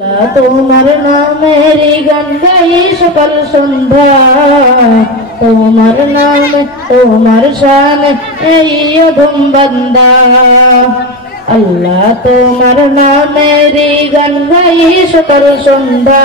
তোমার নামেরই গান গাই সকাল সন্ধ্যা, তোমার নাম তোমার শান এই অধম বান্দা। আল্লাহ তোমার নামেরই গান গাই সকাল সন্ধ্যা,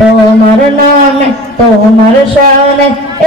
তোমার নাম তোমার শান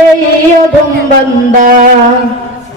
এই অধম বান্দা।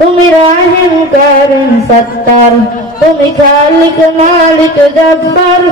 তুমি রাহিম কারিম সত্তার, তুমি খালিক মালিক জব্বার।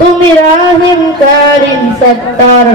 তুমি রাহিম কারিম সত্তার,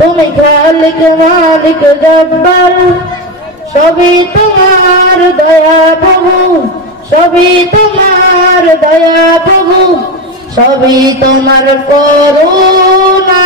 তুমি খালিক মালিক জব্বার। সবই তোমার দয়া প্রভু, সবই তোমার দয়া প্রভু, সবই তোমার করুণা।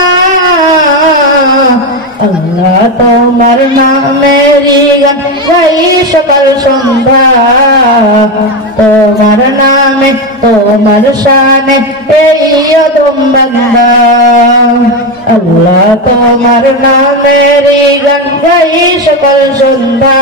আল্লাহ তোমার নামেরই গান গাই সকাল সন্ধ্যা, তোমার নামে তোমার শানে এই অধম বান্দা। আল্লাহ তোমার নামেরই গান গাই সকাল সন্ধ্যা,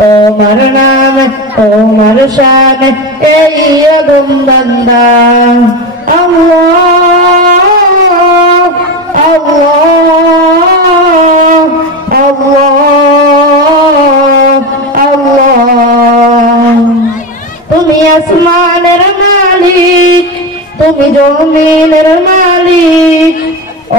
তোমার নামে তোমার শানে এই অধম বান্দা। আল্লাহ আল্লাহ আল্লাহ আল্লাহ। তুমি আসমানের মালিক, তুমি জমিনের মালিক,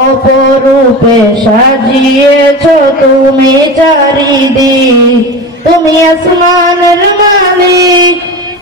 অপরূপে সাজিয়েছ তুমি চারিদিক। তুমি আসমানের মালিক,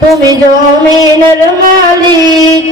তুমি জমিনের মালিক,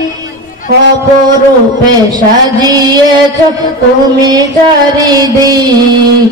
অপরূপে সাজিয়েছ তুমি চারিদিক।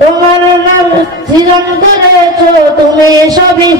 তোমার নাম সৃজন করেছ তুমি সবই,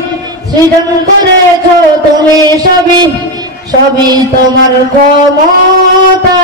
সৃজন করেছ তুমি সবই, সবই তোমার ক্ষমতা।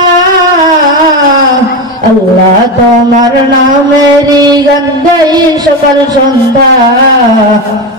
আল্লাহ তোমার নামেরই গান গাই সকাল সন্ধ্যা,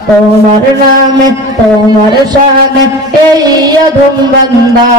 তোমার নামে তোমার শানে এই অধম বান্দা।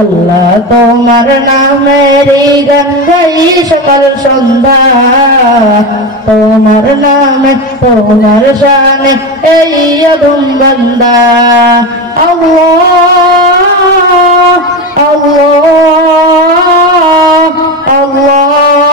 আল্লাহ তোমার নামেরই গান গাই সকাল সন্ধ্যা, তোমার নামে তোমার শানে এই অধম বান্দা। আল্লাহ আল্লাহ আল্লাহ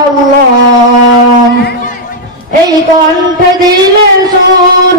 আল্লাহ। এই কণ্ঠে দিলে সুর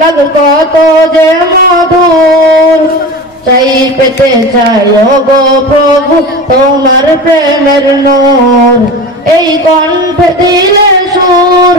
লাগ কত যে মধুর, চাই পেতে চাই গো প্রভু তোমার প্রেমের নূর। এই কণ্ঠে দিলে সুর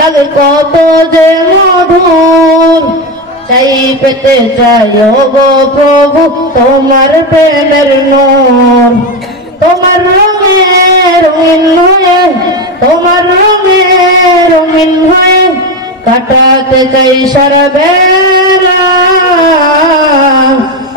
লাগে কত যে মধুর, চাই পেতে চাই গো প্রভু তোমার প্রেমের নূর। তোমার রঙে রঙিন হয়ে, তোমার রঙে রঙিন হয়ে কাটাতে চাই সারা বেলা।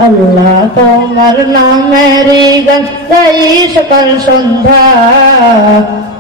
আল্লাহ তোমার নামেরই গান গাই সকাল সন্ধ্যা,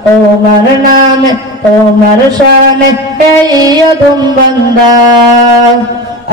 তোমার নামে তোমার শানে এই অধম বান্দা।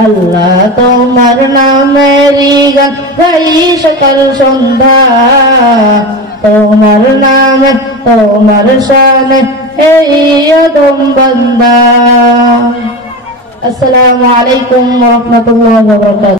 আল্লাহ তোমার নামেরই গান গাই সকাল সন্ধ্যা, তোমার নামে তোমার শানে এই অধম বান্দা। আসসালামু আলাইকুম ওয়া রাহমাতুল্লাহি ওয়া বারাকাতুহু।